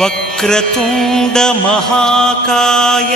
వక్రతుండ మహాకాయ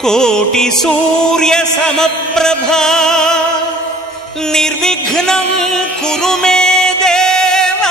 కోటి సూర్య సమప్రభా నిర్విఘ్నం కురు మే దేవ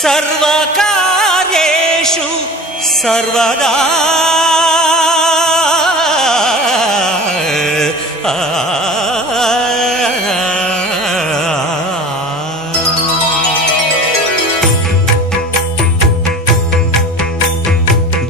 సర్వకార్యేషు సర్వదా.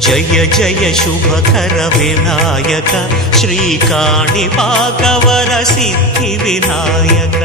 జయ జయ శుభకర వినాయక శ్రీకాణిపాకవర సిద్ధి వినాయక.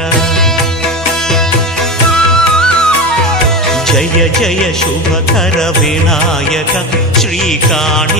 జయ జయ శుభకర వినాయక శ్రీకాణిపాకవర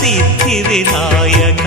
సిద్ధి వినాయక.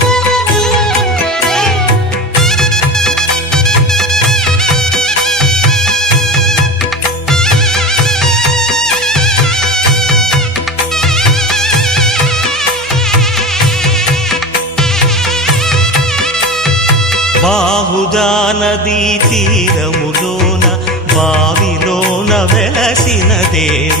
బాహుదా నదీ తీరములోన బావిలోన వెలసిన దేవ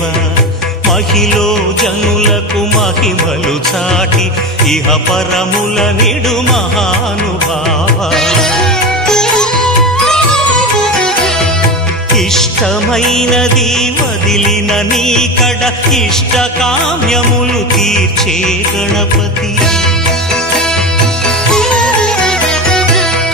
మహిలో జనులకు మహిమలు చాటి ఇహ పరముల నిడు మహానుభావ. ఇష్టమైనది వదిలిన నీకడ ఇష్ట కామ్యములు తీర్చే గణపతి.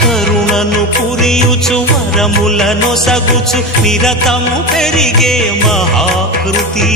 కరుణను పురియుచు వరములను సగుచు నిరతము పెరిగే మహాకృతి.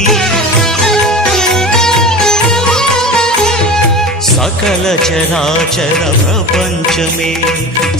సకల చరాచర ప్రపంచమే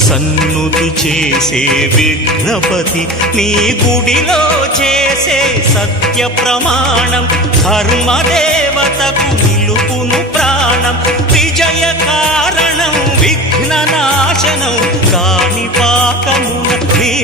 సన్నుతి చేసే విఘ్నపతి. నీ గుడిలో చేసే సత్య ప్రమాణం ధర్మదేవతకు నిలుపును ప్రాణం. విజయ కారణం విఘ్న నాశనం కాణిపాకమున నీ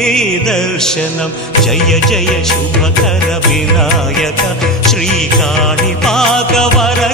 దర్శనం. జయ జయ శుభకర వినాయక శ్రీకాణిపాకవర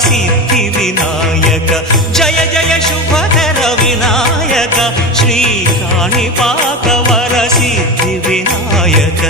సిద్ధి వినాయక. జయ జయ శుభకర వినాయక శ్రీకాణిపాకవర సిద్ధి వినాయక.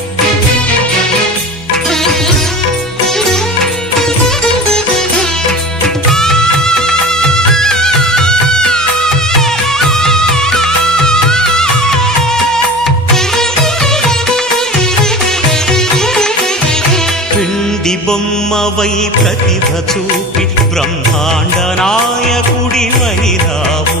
బొమ్మవై ప్రతిభ చూపి బ్రహ్మాండ నాయకుడి వైరావు.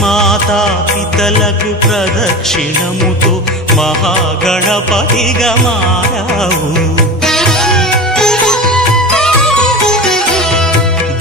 మాతా పితలకు ప్రదక్షిణముతో మహాగణపతిగా మారావు.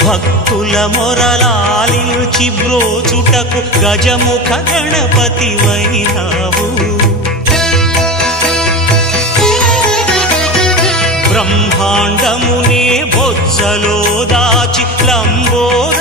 భక్తుల మొరలాలించి బ్రోచుటకు గజముఖ గణపతి వైరావు. బ్రహ్మాండమునే బొజ్జలో దాచి లంబోదరుడవై